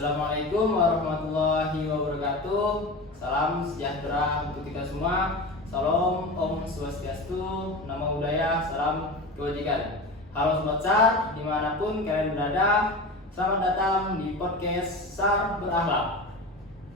Assalamualaikum warahmatullahi wabarakatuh. Salam sejahtera untuk kita semua. Salam Om Swastiastu, Namo Buddhaya, salam kebajikan. Halo Sobat SAR, dimanapun kalian berada, selamat datang di podcast SAR Berakhlak,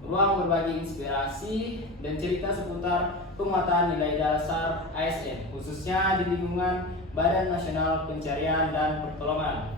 ruang berbagi inspirasi dan cerita seputar penguatan nilai dasar ASN, khususnya di lingkungan Badan Nasional Pencarian dan Pertolongan.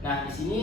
Nah, di sini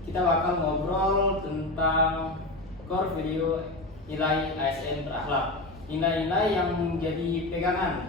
kita bakal ngobrol tentang core value nilai ASN berakhlak. Nilai-nilai yang menjadi pegangan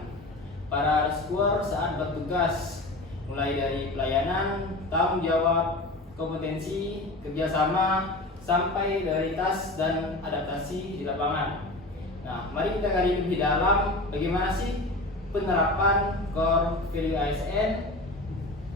para rescuer saat bertugas, mulai dari pelayanan, tanggung jawab, kompetensi, kerjasama, sampai loyalitas dan adaptasi di lapangan. Nah, mari kita gali lebih dalam bagaimana sih penerapan core value ASN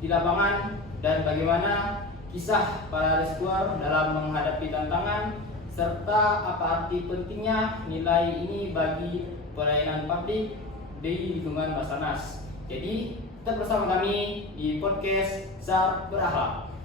di lapangan dan bagaimana kisah para rescuer dalam menghadapi tantangan, serta apa arti pentingnya nilai ini bagi pelayanan publik di lingkungan Basarnas. Jadi, tetap bersama kami di podcast SAR Berakhlak.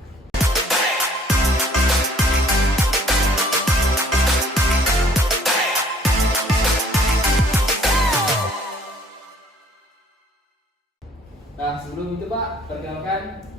Nah, sebelum itu Pak, perkenalkan,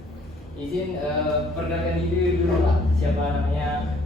izin perkenalkan diri dulu Pak, siapa namanya?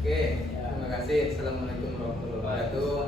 Oke, terima kasih. Assalamualaikum warahmatullahi wabarakatuh.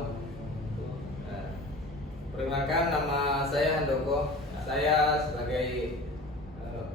Perkenalkan, nama saya Handoko. Saya sebagai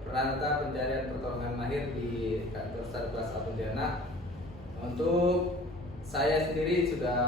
peranata pencarian pertolongan mahir di kantor SAR Kelas 1 Pontianak. Untuk saya sendiri sudah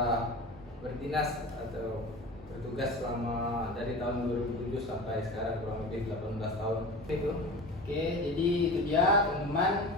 berdinas atau bertugas selama dari tahun 2007 sampai sekarang kurang lebih 18 tahun. Itu. Oke, jadi itu dia teman-teman,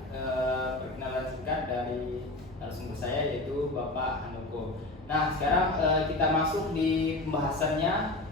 perkenalan singkat dari narasumber saya yaitu Bapak Handoko. Nah, sekarang kita masuk di pembahasannya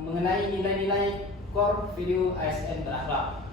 mengenai nilai-nilai core value ASN berakhlak.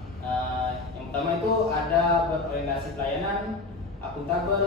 Yang pertama itu ada berorientasi pelayanan, akuntabel,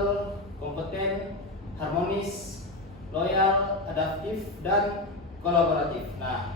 kompeten, harmonis, loyal, adaptif, dan kolaboratif. Nah,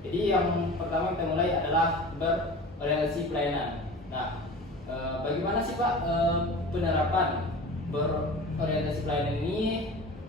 jadi yang pertama kita mulai adalah berorientasi pelayanan. Nah, bagaimana sih Pak penerapan berorientasi pelayanan ini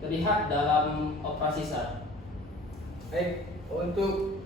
terlihat dalam operasi SAR? Baik, untuk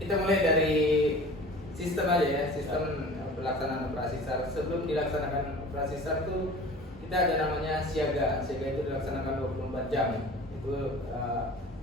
kita mulai dari sistem aja ya, sistem pelaksanaan operasi SAR. Sebelum dilaksanakan operasi SAR itu kita ada namanya siaga. Siaga itu dilaksanakan 24 jam. Itu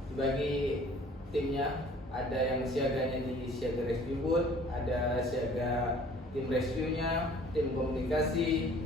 dibagi timnya. Ada yang siaganya di siaga rescue boat, ada siaga tim rescue-nya, tim komunikasi,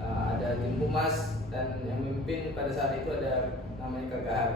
ada tim humas, dan yang memimpin pada saat itu ada namanya KKR.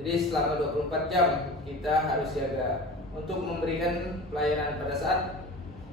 Jadi selama 24 jam kita harus siaga untuk memberikan pelayanan. Pada saat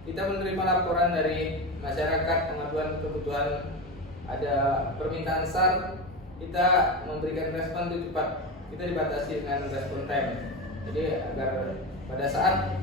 kita menerima laporan dari masyarakat pengaduan kebutuhan ada permintaan SAR, kita memberikan respon itu cepat. Kita dibatasi dengan respon time. Jadi agar pada saat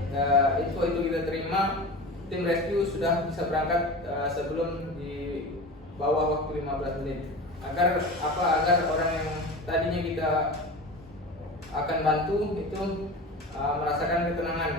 info itu kita terima, tim rescue sudah bisa berangkat sebelum di bawah waktu 15 menit. Agar orang yang tadinya kita akan bantu itu merasakan ketenangan.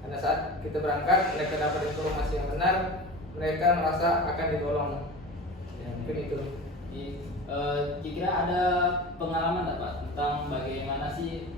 Karena saat kita berangkat, mereka dapat informasi yang benar, mereka merasa akan ditolong. Ya, mungkin itu. Kira-kira ada pengalaman nggak Pak tentang bagaimana sih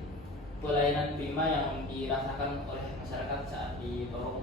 pelayanan prima yang dirasakan oleh masyarakat saat ditolong?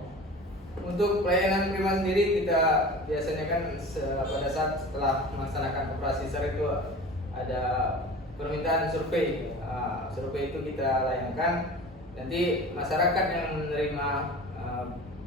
Untuk pelayanan prima sendiri, kita biasanya kan pada saat setelah melaksanakan operasi SAR itu ada permintaan survei. Survei itu kita layangkan. Nanti masyarakat yang menerima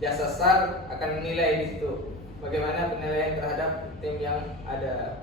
jasa SAR akan menilai di situ bagaimana penilaian terhadap tim yang ada.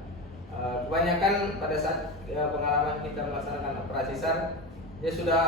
Kebanyakan pada saat pengalaman kita melaksanakan operasi SAR, dia sudah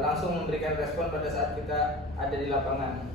langsung memberikan respon pada saat kita ada di lapangan.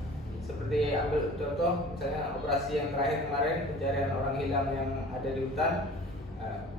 Seperti ambil contoh, misalnya operasi yang terakhir kemarin, pencarian orang hilang yang ada di hutan.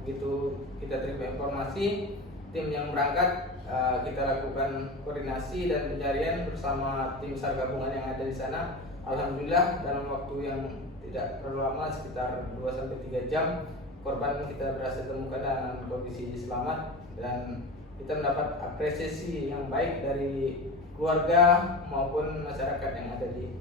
Begitu kita terima informasi, tim yang berangkat, kita lakukan koordinasi dan pencarian bersama tim SAR gabungan yang ada di sana. Alhamdulillah dalam waktu yang tidak terlalu lama, sekitar 2-3 jam, korban kita berhasil temukan dalam kondisi selamat, dan kita mendapat apresiasi yang baik dari keluarga maupun masyarakat yang ada di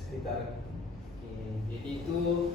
sekitar. Jadi itu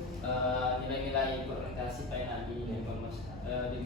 nilai-nilai berorientasi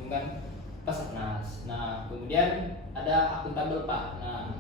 kan Basarnas. Nah, kemudian ada akuntabel Pak. Nah,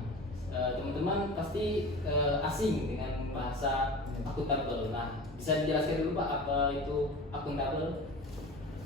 teman-teman pasti asing dengan bahasa akuntabel. Nah, bisa dijelaskan dulu Pak apa itu akuntabel?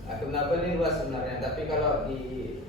Akuntabel ini luas sebenarnya, tapi kalau di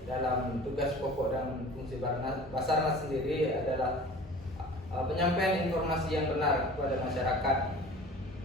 dalam tugas pokok dan fungsi Basarnas sendiri adalah penyampaian informasi yang benar kepada masyarakat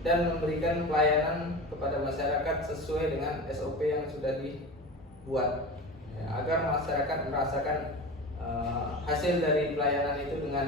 dan memberikan pelayanan kepada masyarakat sesuai dengan SOP yang sudah dibuat, ya, agar masyarakat merasakan hasil dari pelayanan itu dengan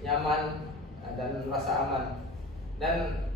nyaman dan merasa aman. Dan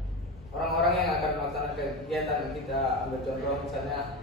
orang-orang yang akan melaksanakan kegiatan, kita ambil contoh misalnya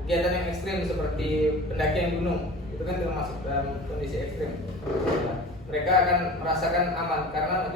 kegiatan yang ekstrim seperti pendakian gunung, itu kan termasuk dalam kondisi ekstrim. Mereka akan merasakan aman karena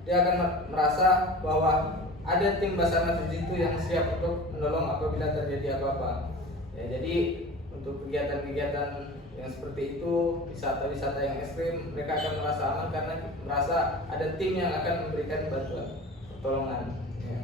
dia akan merasa bahwa ada tim Basarnas di situ yang siap untuk menolong apabila terjadi apa-apa. Ya, jadi untuk kegiatan-kegiatan yang seperti itu, wisata-wisata yang ekstrim, mereka akan merasa aman karena merasa ada tim yang akan memberikan bantuan pertolongan. Ya.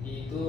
Jadi itu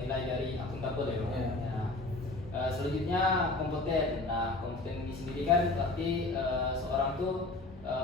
nilai dari akuntabel ya Pak. Ya. Nah, selanjutnya kompeten. Nah, kompeten ini sendiri kan berarti seorang tuh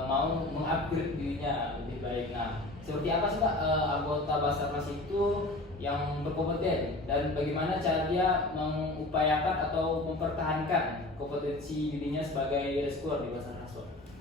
mau mengupgrade dirinya lebih baik. Nah, seperti apa sih Pak anggota Basarnas itu yang berkompeten dan bagaimana cara dia mengupayakan atau mempertahankan kompetensi dirinya sebagai rescuer di Basarnas?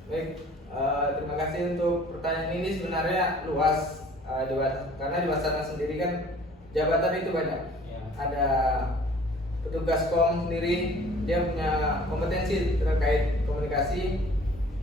Baik, terima kasih untuk pertanyaan ini. Sebenarnya luas, karena di Basarnas sendiri kan jabatan itu banyak. Ya. Ada petugas kom sendiri, dia punya kompetensi terkait komunikasi.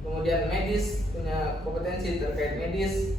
Kemudian medis punya kompetensi terkait medis.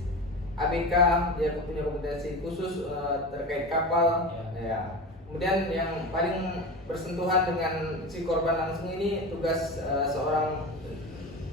ABK dia punya kompetensi khusus terkait kapal. Ya. Kemudian yang paling bersentuhan dengan si korban langsung ini tugas seorang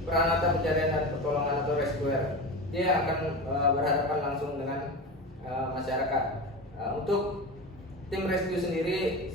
peranata pencarian dan pertolongan atau rescuer. Dia akan berhadapan langsung dengan masyarakat. Untuk tim rescue sendiri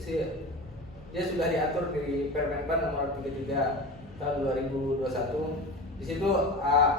dia sudah diatur di Permenpan nomor 33 tahun 2021. Di situ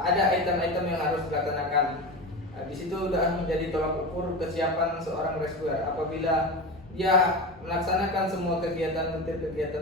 ada item-item yang harus dilaksanakan. Di situ sudah menjadi tolak ukur kesiapan seorang rescuer. Apabila dia melaksanakan semua kegiatan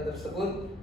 tersebut,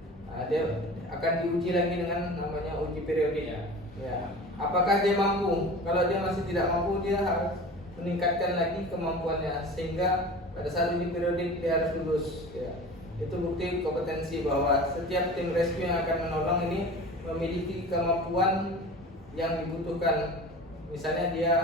dia akan diuji lagi dengan namanya uji periodik. Ya. Apakah dia mampu? Kalau dia masih tidak mampu, dia harus meningkatkan lagi kemampuannya sehingga pada saat uji periodik dia harus lulus. Ya. Itu bukti kompetensi bahwa setiap tim rescue yang akan menolong ini memiliki kemampuan yang dibutuhkan. Misalnya dia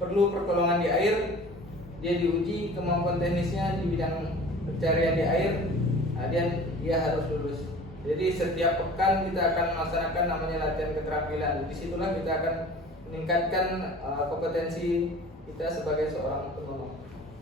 perlu pertolongan di air, dia diuji kemampuan teknisnya di bidang pencarian di air, dia harus lulus. Jadi setiap pekan kita akan melaksanakan namanya latihan keterampilan. Disitulah kita akan meningkatkan kompetensi kita sebagai seorang penolong.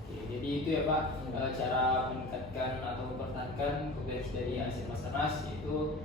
Jadi itu ya Pak, cara meningkatkan atau mempertahankan kompetensi dari hasil Basarnas itu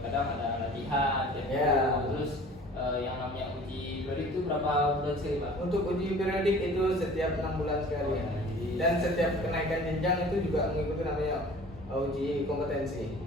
kadang ada latihan, terus yang namanya uji periodik itu berapa bulan sekali Pak? Untuk uji periodik itu setiap 6 bulan sekali. Dan setiap kenaikan jenjang itu juga mengikuti namanya uji kompetensi.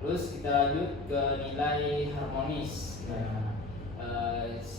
Terus kita lanjut ke nilai harmonis. Nah,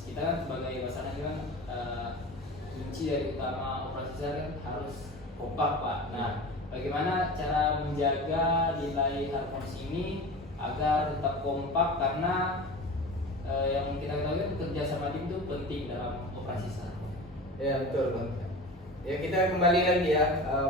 kita kan sebagai Basarnas kan kunci dari utama operasi SAR kan harus kompak Pak. Nah, bagaimana cara menjaga nilai harmonis ini agar tetap kompak, karena yang kita ketahui kan kerja sama tim itu penting dalam operasi SAR. Ya betul Bang. Ya kita kembali lagi ya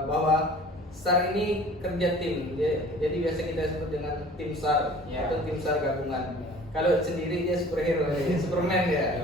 bahwa SAR ini kerja tim. Jadi biasa kita sebut dengan tim SAR atau tim SAR gabungan. Kalau sendiri dia superhero, Superman ya.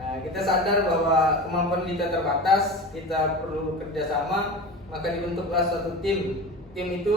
Nah, kita sadar bahwa kemampuan kita terbatas, kita perlu kerjasama, maka dibentuklah suatu tim. Tim itu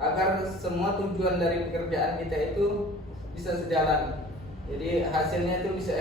agar semua tujuan dari pekerjaan kita itu bisa sejalan. Jadi hasilnya itu bisa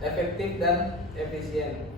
efektif dan efisien.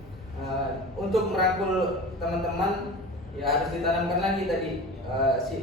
Untuk merangkul teman-teman ya harus ditanamkan lagi tadi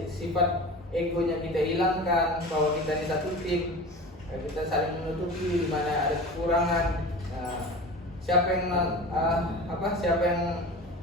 sifat egonya kita hilangkan, bahwa kita ini satu tim, kita saling menutupi di mana ada kekurangan. Siapa yang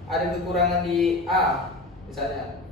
ada kekurangan di A misalnya,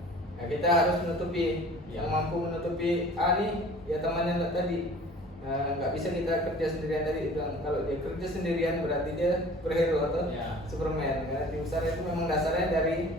kita harus menutupi. Yang mampu menutupi A nih ya temannya tadi. Nggak bisa kita kerja sendirian tadi. Kalau dia kerja sendirian berarti dia superhero atau Superman. Karena di besar itu memang dasarnya dari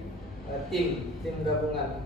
tim gabungan.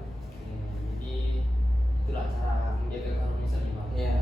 Jadi itulah cara menjaga keharmonisan nih Pak. Ya.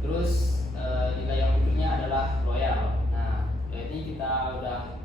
Terus nilai yang berikutnya adalah loyal. Nah, ini kita udah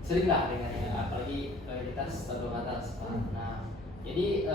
sering lah dengannya, apalagi loyalitas atau batas Pak. Nah, jadi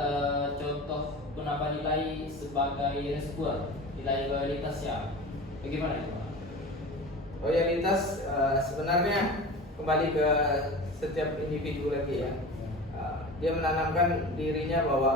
contoh penambahan nilai sebagai rescuer, nilai loyalitas ya, bagaimana ya Pak? Loyalitas sebenarnya kembali ke setiap individu lagi ya. Dia menanamkan dirinya bahwa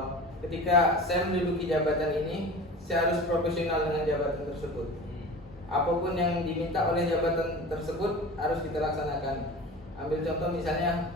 ketika saya menduduki jabatan ini, saya harus profesional dengan jabatan tersebut. Apapun yang diminta oleh jabatan tersebut harus kita laksanakan. Ambil contoh misalnya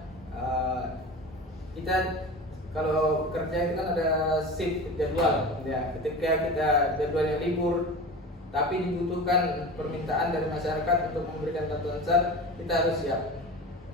kita kalau kerja itu kan ada shift jadwal ya. Ketika kita jadwalnya libur tapi dibutuhkan permintaan dari masyarakat untuk memberikan bantuan SAR, kita harus siap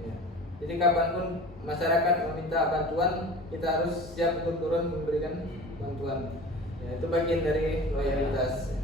ya. Jadi kapanpun masyarakat meminta bantuan, kita harus siap untuk turun memberikan bantuan ya. Itu bagian dari loyalitas.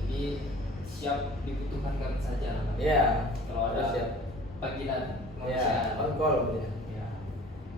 Jadi siap dibutuhkan kapan saja lah Pak. Ya, Kalau ada siap. panggilan Ya, on call ya. Ya.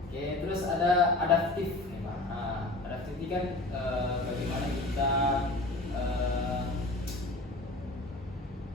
Oke, terus ada adaptif nih Pak. Nah, adaptif ini kan bagaimana kita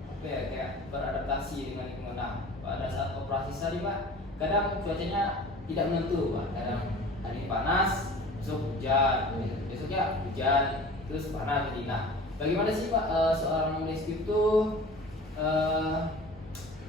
apa ya, kayak beradaptasi dengan lingkungan. Nah, pada saat operasi SAR nih Pak, kadang cuacanya tidak menentu Pak. Kadang hari ini panas, besok hujan, besoknya hujan, terus panas lagi. Nah, bagaimana sih Pak seorang rescue itu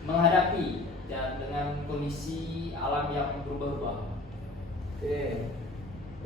menghadapi dan dengan kondisi alam yang berubah-ubah? Oke,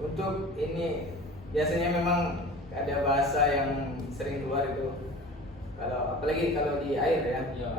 untuk ini biasanya memang ada bahasa yang sering keluar itu, kalau apalagi kalau di air ya. Ya.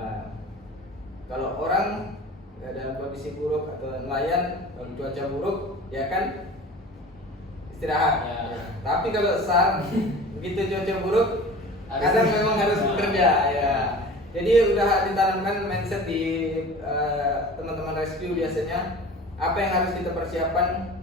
Kalau orang dalam kondisi buruk atau nelayan kalau cuaca buruk ya kan istirahat. Ya. Tapi kalau SAR begitu cuaca buruk kadang memang harus bekerja ya. Jadi udah ditanamkan mindset di teman-teman rescue biasanya apa yang harus kita persiapkan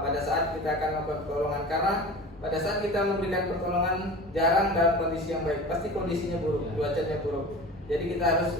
pada saat kita akan melakukan pertolongan, karena pada saat kita memberikan pertolongan jarang dalam kondisi yang baik, pasti kondisinya buruk, cuacanya buruk. Jadi kita harus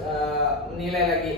menilai lagi.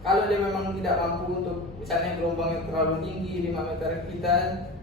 Kalau dia memang tidak mampu untuk misalnya gelombang yang terlalu tinggi 5 meter, kita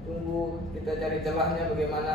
tunggu, kita cari celahnya bagaimana,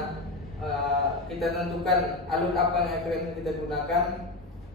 kita tentukan alur apa yang akan kita gunakan.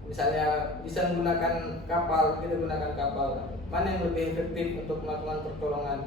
Misalnya bisa menggunakan kapal, kita gunakan kapal. Mana yang lebih efektif untuk melakukan pertolongan.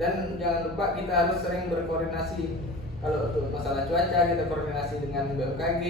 Dan jangan lupa kita harus sering berkoordinasi. Kalau untuk masalah cuaca kita koordinasi dengan BMKG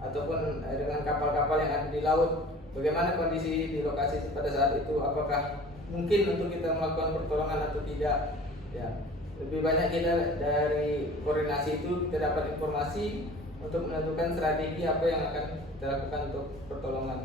ataupun dengan kapal-kapal yang ada di laut. Bagaimana kondisi di lokasi pada saat itu, apakah mungkin untuk kita melakukan pertolongan atau tidak. Ya, lebih banyak kita dari koordinasi itu kita dapat informasi untuk menentukan strategi apa yang akan kita lakukan untuk pertolongan.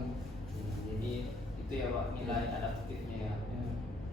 Jadi itu ya Pak, nilai adaptifnya ya.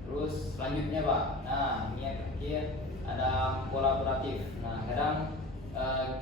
Terus selanjutnya Pak, nah ini yang terakhir ada kolaboratif. Nah kadang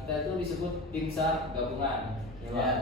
kita itu disebut tim SAR gabungan ya Pak.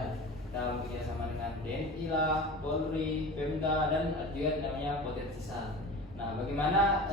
Kita bekerja sama dengan TNI lah, Polri, Pemda, dan juga namanya potensi SAR. Nah bagaimana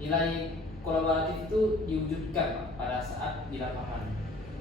nilai kolaboratif itu diwujudkan Pak pada saat di lapangan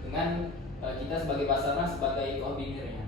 dengan kita sebagai Basarnas sebagai koordinatornya?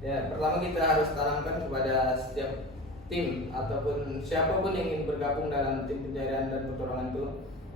Ya, pertama kita harus tanamkan kepada setiap tim ataupun siapapun yang ingin bergabung dalam tim pencarian dan pertolongan itu,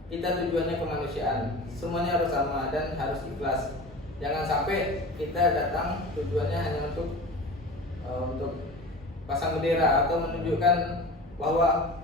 kita tujuannya kemanusiaan. Semuanya harus sama dan harus ikhlas. Jangan sampai kita datang tujuannya hanya untuk pasang bendera atau menunjukkan bahwa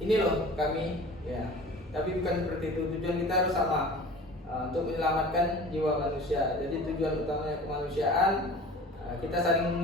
ini loh kami ya. Tapi bukan seperti itu. Tujuan kita harus sama, untuk menyelamatkan jiwa manusia. Jadi tujuan utamanya kemanusiaan. Kita saling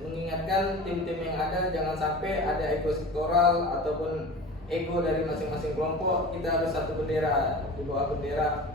mengingatkan tim-tim yang ada, jangan sampai ada ego sektoral ataupun ego dari masing-masing kelompok. Kita harus satu bendera, di bawah bendera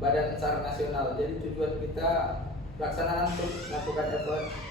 Badan SAR Nasional. Jadi tujuan kita pelaksanaan untuk melakukan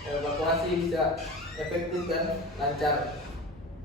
evakuasi bisa efektif dan lancar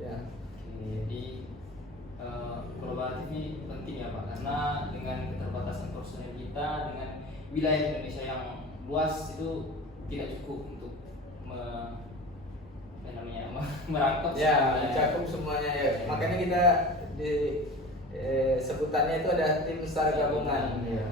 ya. Jadi kolaboratif ini penting ya Pak, karena dengan keterbatasan personil kita dengan wilayah Indonesia yang luas itu tidak cukup untuk merangkap ya, mencakup semuanya ya. Makanya kita di sebutannya itu ada tim SAR gabungan ya.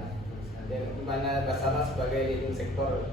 Di mana Basarnas sebagai leading sektor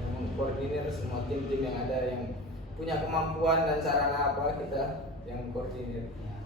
yang mengkoordinir semua tim-tim yang ada yang punya kemampuan dan sarana apa kita yang koordinir. Ya.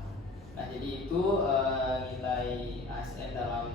Nah, jadi itu nilai ASN dalam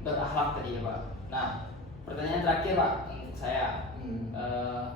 berakhlak tadi ya Pak. Nah, pertanyaan terakhir Pak untuk saya,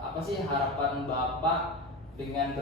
apa sih harapan Bapak dengan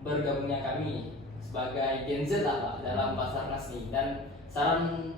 bergabungnya kami sebagai Gen Z lah Pak dalam Basarnas nih, dan saran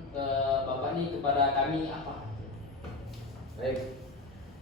Bapak nih kepada kami apa? Baik,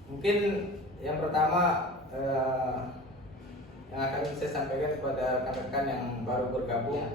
mungkin yang pertama yang akan saya sampaikan kepada rekan-rekan yang baru bergabung. Ya.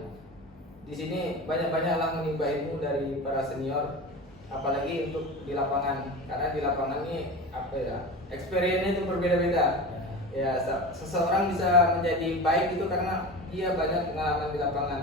Di sini banyak-banyaklah menimba ilmu dari para senior, apalagi untuk di lapangan, karena di lapangan ini apa ya, experience itu berbeda-beda. Ya, seseorang bisa menjadi baik itu karena dia banyak pengalaman di lapangan,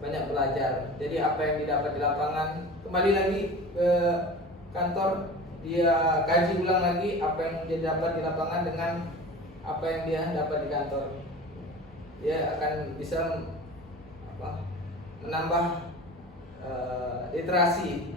banyak belajar. Jadi apa yang didapat di lapangan kembali lagi ke kantor, dia kaji ulang lagi apa yang dia dapat di lapangan dengan apa yang dia dapat di kantor. Dia akan bisa menambah literasi.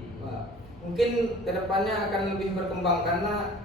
Mungkin kedepannya akan lebih berkembang karena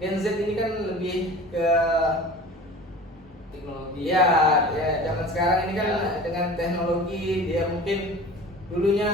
Gen Z ini kan lebih ke Teknologi. ya zaman sekarang ini kan dengan teknologi. Dia mungkin dulunya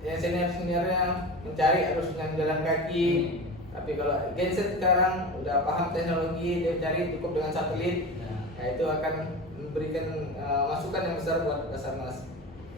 ya seniornya mencari harus dengan jalan kaki. Tapi kalau Gen Z sekarang udah paham teknologi, dia cari cukup dengan satelit. Ya, itu akan memberikan masukan yang besar buat Basarnas.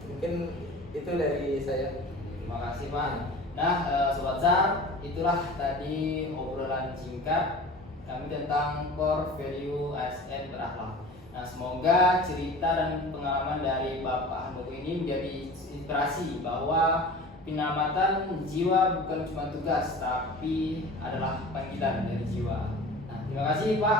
Mungkin itu dari saya. Terima kasih Pak. Nah, Sobat SAR, itulah tadi obrolan singkat kami tentang core value ASN berakhlak. Nah, semoga cerita dan pengalaman dari Bapak Handoko ini menjadi inspirasi bahwa penyelamatan jiwa bukan cuma tugas, tapi adalah panggilan dari jiwa. Nah, terima kasih Pak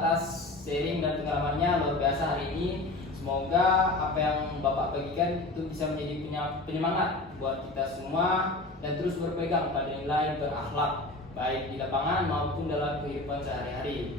atas sharing dan pengalamannya luar biasa hari ini. Semoga apa yang Bapak bagikan itu bisa menjadi penyemangat buat kita semua dan terus berpegang pada nilai berakhlak baik di lapangan maupun dalam kehidupan sehari-hari.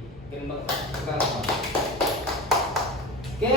Oke,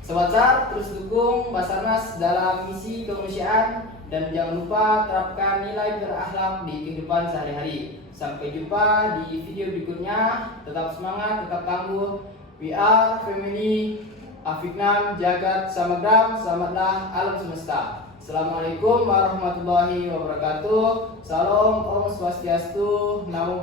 Sobat SAR, terus dukung Basarnas dalam misi kemanusiaan dan jangan lupa terapkan nilai berakhlak di kehidupan sehari-hari. Sampai jumpa di video berikutnya. Tetap semangat, tetap tangguh. We are family. Afiknam, Jagat, Samagram, selamatlah alam semesta. Assalamualaikum warahmatullahi wabarakatuh. Salam Om Swastiastu, Namo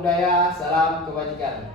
Buddhaya, salam kebajikan.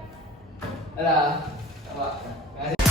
Dadah. Terima kasih.